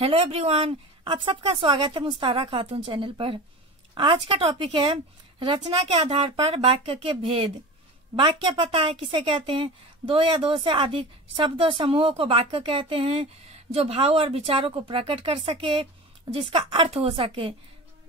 Hello everyone, आप सबका स्वागत है मुस्तारा खातून चैनल पर। आज का टॉपिक है रचना के आधार पर वाक्य के भेद। वाक्य पता है किसे कहते हैं? दो या दो से अधिक शब्दों समूहों को वाक्य कहते हैं, जो भाव और विचारों को प्रकट कर सके, जिसका अर्थ हो सके,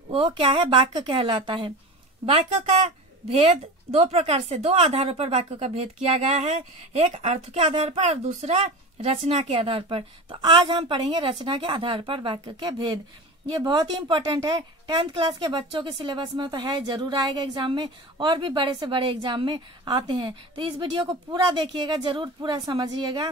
वो क्या है? वाक्य कहलाता है। वाक्य का भेद दो प्रकार से, दो आधारों पर वाक्य का भेद किया गया है। एक अर्थ के आधार पर और दूसरा रचना के आधार पर। तो आज हम पढ़ेंगे रचना के आधार पर वाक्य के भेद। ये बहुत ही इंपॉर्टेंट है। 10th क्लास के बच्चों के सिलेबस में तो है, जरूर आएगा एग्जाम में, और भी बड़े से बड़े एग्जाम में आते हैं। तो इस वीडियो को पूरा देखिएगा, जरूर पूरा समझिएगा।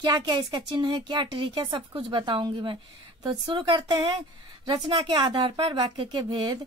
क्या क्या इसका चिन्ह है, क्या ट्रिक है, सब कुछ बताऊंगी मैं। तो शुरू करते हैं। रचना के आधार पर वाक्य के भेद।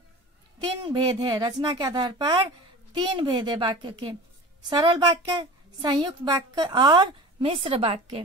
3 भेद है। रचना के आधार पर 3 भेद है वाक्य के: सरल वाक्य, संयुक्त वाक्य और मिश्र वाक्य।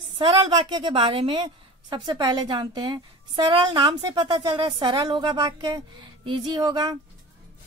सरल वाक्य के बारे में सबसे पहले जानते हैं। सरल नाम से पता चल रहा है, सरल होगा वाक्य, इजी होगा,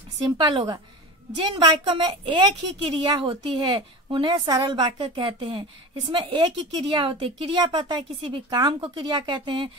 सिंपल होगा। जिन वाक्यों में एक ही क्रिया होती है उन्हें सरल वाक्य कहते हैं। इसमें एक ही क्रिया होती है। क्रिया पता है, किसी भी काम को क्रिया कहते हैं।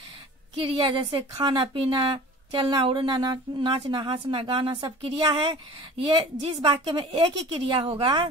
क्रिया जैसे खाना पीना, चलना उड़ना, नाचना हंसना गाना, सब क्रिया है। ये जिस वाक्य में एक ही क्रिया होगा,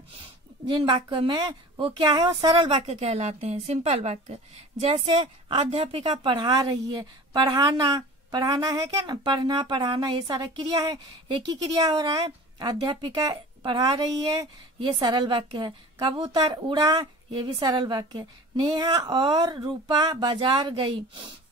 जिन वाक्यों में, वो क्या है? वो सरल वाक्य कहलाते हैं, सिंपल वाक्य। जैसे अध्यापिका पढ़ा रही है, पढ़ाना है क्या ना, पढ़ना पढ़ाना, ये सारा क्रिया है, एक ही क्रिया हो रहा है। अध्यापिका पढ़ा रही है, ये सरल वाक्य है। कबूतर उड़ा, ये भी सरल वाक्य है। नेहा और रूपा बाजार गई,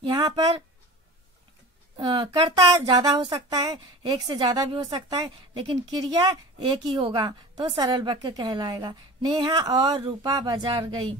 यहाँ पर कर्ता ज्यादा हो सकता है, एक से ज्यादा भी हो सकता है, लेकिन क्रिया एक ही होगा तो सरल वाक्य कहलाएगा। नेहा और रूपा बाजार गई।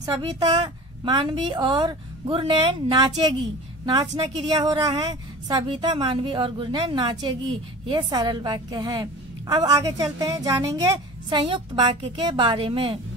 सविता मानवी और गुरनैन नाचेगी, नाचना क्रिया हो रहा है। सविता मानवी और गुरनैन नाचेगी, ये सरल वाक्य है। अब आगे चलते हैं, जानेंगे संयुक्त वाक्य के बारे में।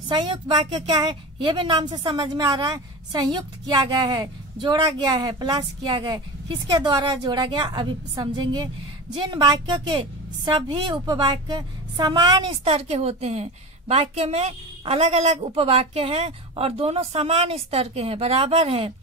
संयुक्त वाक्य क्या है? ये भी नाम से समझ में आ रहा है। संयुक्त किया गया है, जोड़ा गया है, प्लस किया गया है। किसके द्वारा जोड़ा गया, अभी समझेंगे। जिन वाक्यों के सभी उपवाक्य समान स्तर के होते हैं, वाक्य में अलग अलग उपवाक्य हैं और दोनों समान स्तर के हैं, बराबर हैं,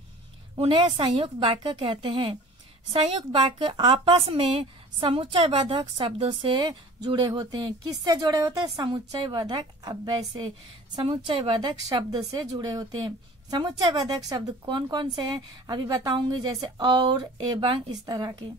उन्हें संयुक्त वाक्य कहते हैं। संयुक्त वाक्य आपस में समुच्चयबोधक शब्दों से जुड़े होते हैं। किससे जुड़े होते हैं? समुच्चयबोधक अव्यय से, समुच्चयबोधक शब्द से जुड़े होते हैं। समुच्चयबोधक शब्द कौन कौन से हैं अभी बताऊंगी, जैसे और, एवं, इस तरह के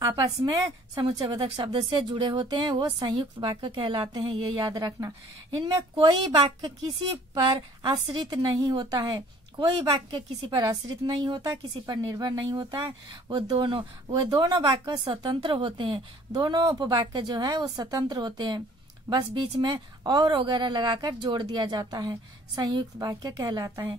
आपस में समुच्चयबोधक शब्द से जुड़े होते हैं, वो संयुक्त वाक्य कहलाते हैं। ये याद रखना। इनमें कोई वाक्य किसी पर आश्रित नहीं होता है, कोई वाक्य किसी पर आश्रित नहीं होता, किसी पर निर्भर नहीं होता है। वो दोनों वाक्य स्वतंत्र होते हैं। दोनों उपवाक्य जो है वो स्वतंत्र होते हैं, बस बीच में और वगैरह लगाकर जोड़ दिया जाता है, संयुक्त वाक्य कहलाता है।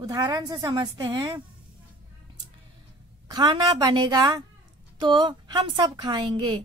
उदाहरण से समझते हैं। खाना बनेगा तो हम सब खाएंगे।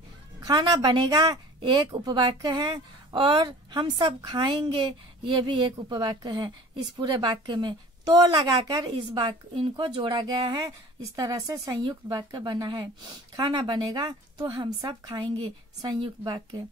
खाना बनेगा एक उपवाक्य है और हम सब खाएंगे, ये भी एक उपवाक्य है। इस पूरे वाक्य में तो लगाकर इनको जोड़ा गया है, इस तरह से संयुक्त वाक्य बना है। खाना बनेगा तो हम सब खाएंगे, संयुक्त वाक्य।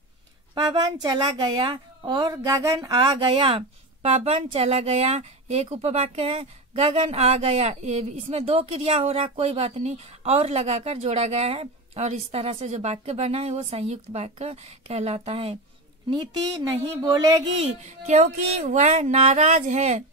पवन चला गया और गगन आ गया। पवन चला गया एक उपवाक्य है, गगन आ गया, ये इसमें 2 क्रिया हो रहा, कोई बात नहीं, और लगाकर जोड़ा गया है, और इस तरह से जो वाक्य बना है वो संयुक्त वाक्य कहलाता है। नीति नहीं बोलेगी क्योंकि वह नाराज है।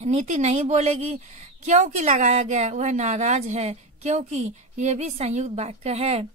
नीति नहीं बोलेगी, क्योंकि लगाया गया, वह नाराज है, क्योंकि, ये भी संयुक्त वाक्य है।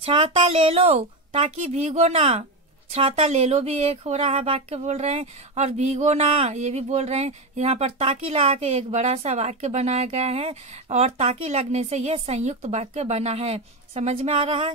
छाता ले लो ताकि भीगो ना, छाता ले लो भी एक हो रहा है, वाक्य बोल रहे हैं, और भीगो ना ये भी बोल रहे हैं। यहाँ पर ताकि लगा के एक बड़ा सा वाक्य बनाया गया है, और ताकि लगने से ये संयुक्त वाक्य बना है। समझ में आ रहा है?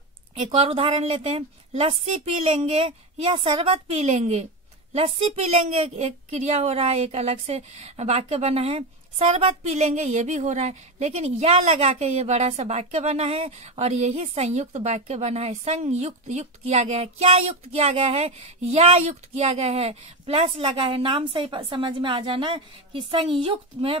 एक और उदाहरण लेते हैं। लस्सी पी लेंगे या शरबत पी लेंगे। लस्सी पी लेंगे एक क्रिया हो रहा है, एक अलग से वाक्य बना है। शरबत पी लेंगे ये भी हो रहा है, लेकिन या लगा के ये बड़ा सा वाक्य बना है, और यही संयुक्त वाक्य बना है। संयुक्त युक्त किया गया है। क्या युक्त किया गया है? या युक्त किया गया है, प्लस लगा है। नाम से ही समझ में आ जाना है कि संयुक्त में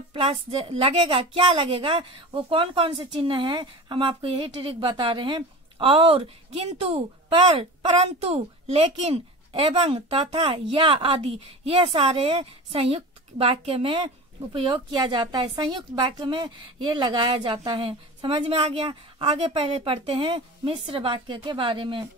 प्लस लगेगा। क्या लगेगा? वो कौन कौन से चिन्ह है, हम आपको यही ट्रिक बता रहे हैं। और, किंतु, पर, परंतु, लेकिन, एवं, तथा, या आदि, ये सारे संयुक्त वाक्य में उपयोग किया जाता है, संयुक्त वाक्य में ये लगाया जाता है। समझ में आ गया। आगे पहले पढ़ते हैं मिश्र वाक्य के बारे में।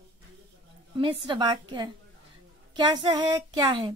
मिश्र वाक्य कैसा है, क्या है?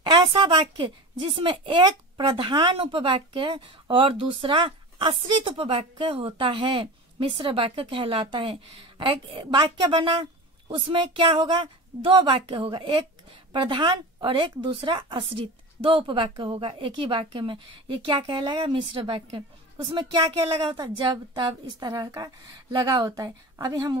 ऐसा वाक्य जिसमें एक प्रधान उपवाक्य और दूसरा आश्रित उपवाक्य होता है मिश्र वाक्य कहलाता है। एक वाक्य बना, उसमें क्या होगा? दो वाक्य होगा, एक प्रधान और एक दूसरा आश्रित, दो उपवाक्य होगा एक ही वाक्य में। ये क्या कहलाएगा? मिश्र वाक्य। उसमें क्या क्या लगा होता है? जब, तब, इस तरह का लगा होता है। अभी हम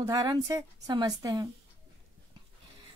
उदाहरण से समझते हैं।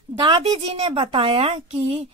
दादी जी ने बताया कि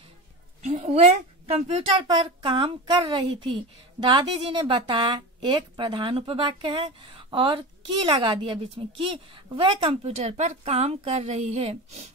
वे कंप्यूटर पर काम कर रही थी। दादी जी ने बताया एक प्रधान उपवाक्य है और की लगा दिया बीच में, कि वह कंप्यूटर पर काम कर रही है।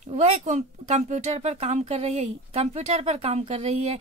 वह कंप्यूटर पर काम कर रही है, कंप्यूटर पर काम कर रही है,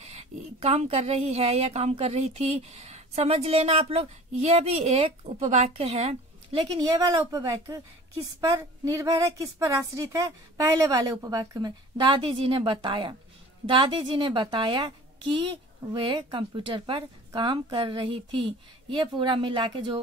काम कर रही है या काम कर रही थी, समझ लेना आप लोग। यह भी एक उपवाक्य है, लेकिन ये वाला उपवाक्य किस पर निर्भर है, किस पर आश्रित है? पहले वाले उपवाक्य में दादी जी ने बताया। दादी जी ने बताया कि वे कंप्यूटर पर काम कर रही थी। ये पूरा मिला के जो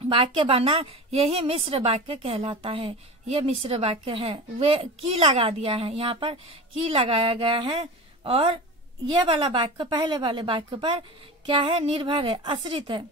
वाक्य बना, यही मिश्र वाक्य कहलाता है। ये मिश्र वाक्य है। वे की लगा दिया है, यहाँ पर की लगाया गया है, और ये वाला वाक्य पहले वाले वाक्य पर क्या है? निर्भर है, आश्रित है।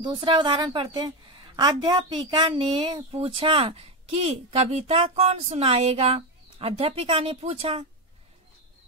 दूसरा उदाहरण पढ़ते हैं। अध्यापिका ने पूछा कि कविता कौन सुनाएगा? अध्यापिका ने पूछा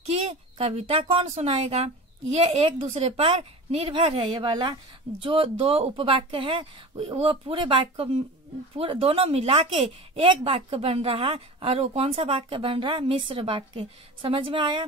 कि कविता कौन सुनाएगा। ये एक दूसरे पर निर्भर है। ये वाला जो दो उपवाक्य है वो पूरे वाक्य पूरे दोनों मिला के एक वाक्य बन रहा, और वो कौन सा वाक्य बन रहा? मिश्र वाक्य। समझ में आया?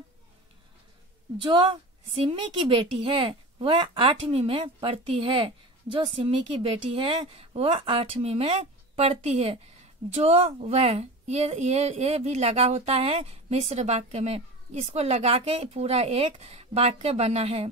जो सिम्मी की बेटी है वह 8वीं में पढ़ती है। जो सिम्मी की बेटी है वह 8वीं में पढ़ती है। जो वह ये भी लगा होता है मिश्र वाक्य में। इसको लगा के पूरा एक वाक्य बना है।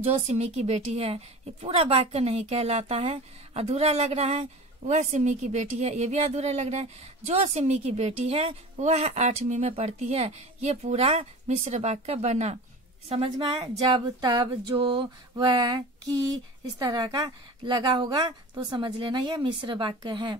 जो सिम्मी की बेटी है, ये पूरा वाक्य नहीं कहलाता है, अधूरा लग रहा है। वह सिम्मी की बेटी है, ये भी अधूरा लग रहा है। जो सिम्मी की बेटी है वह 8वीं में पढ़ती है, ये पूरा मिश्र वाक्य बना। समझ में आया? जब, तब, जो, वह, की, इस तरह का लगा होगा तो समझ लेना ये मिश्र वाक्य है।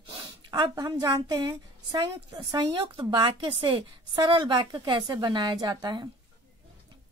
अब हम जानते हैं संयुक्त वाक्य से सरल वाक्य कैसे बनाया जाता है।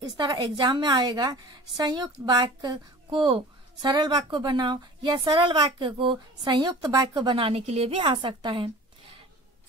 इस तरह एग्जाम में आएगा, संयुक्त वाक्य को सरल वाक्य बनाओ, या सरल वाक्य को संयुक्त वाक्य बनाने के लिए भी आ सकता है।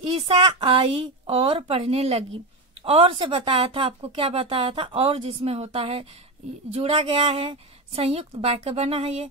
ईसा आई और पढ़ने लगी। और से बताया था आपको, क्या बताया था? और जिसमें होता है जुड़ा गया है, संयुक्त वाक्य बना है। ये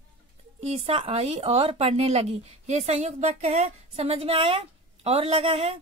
ईसा आई और पढ़ने लगी, ये संयुक्त वाक्य है। समझ में आया? और लगा है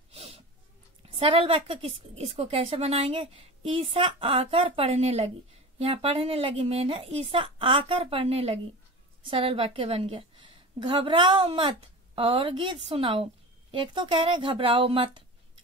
सरल वाक्य इसको कैसे बनाएंगे? ईसा आकर पढ़ने लगी। यहाँ पढ़ने लगी मेन है, ईसा आकर पढ़ने लगी, सरल वाक्य बन गया। घबराओ मत और गीत सुनाओ। एक तो कह रहे हैं घबराओ मत,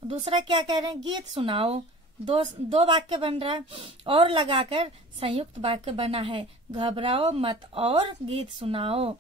दूसरा क्या कह रहे हैं? गीत सुनाओ। दो वाक्य बन रहा है, और लगाकर संयुक्त वाक्य बना है, घबराओ मत और गीत सुनाओ।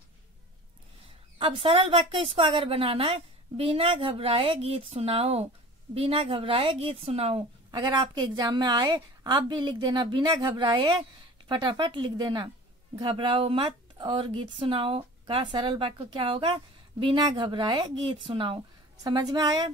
अब सरल वाक्य इसको अगर बनाना है, बिना घबराए गीत सुनाओ। बिना घबराए गीत सुनाओ। अगर आपके एग्जाम में आए, आप भी लिख देना, बिना घबराए, फटाफट लिख देना। घबराओ मत और गीत सुनाओ का सरल वाक्य क्या होगा? बिना घबराए गीत सुनाओ। समझ में आया?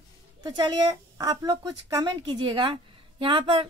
तो चलिए आप लोग कुछ कमेंट कीजिएगा। यहाँ पर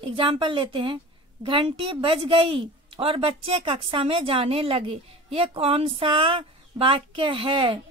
एग्जाम्पल लेते हैं। घंटी बज गई और बच्चे कक्षा में जाने लगे, ये कौन सा वाक्य है?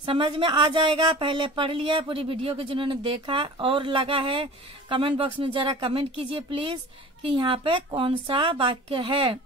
समझ में आ जाएगा। पहले पढ़ लिया पूरी वीडियो के जिन्होंने देखा और लगा है, कमेंट बॉक्स में जरा कमेंट कीजिए प्लीज कि यहाँ पे कौन सा वाक्य है।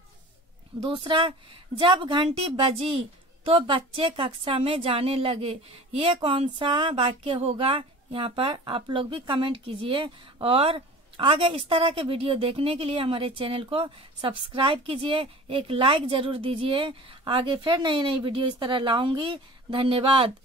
दूसरा, जब घंटी बजी तो बच्चे कक्षा में जाने लगे, ये कौन सा वाक्य होगा? यहाँ पर आप लोग भी कमेंट कीजिए, और आगे इस तरह के वीडियो देखने के लिए हमारे चैनल को सब्सक्राइब कीजिए, एक लाइक जरूर दीजिए। आगे फिर नई नई वीडियो इस तरह लाऊंगी। धन्यवाद।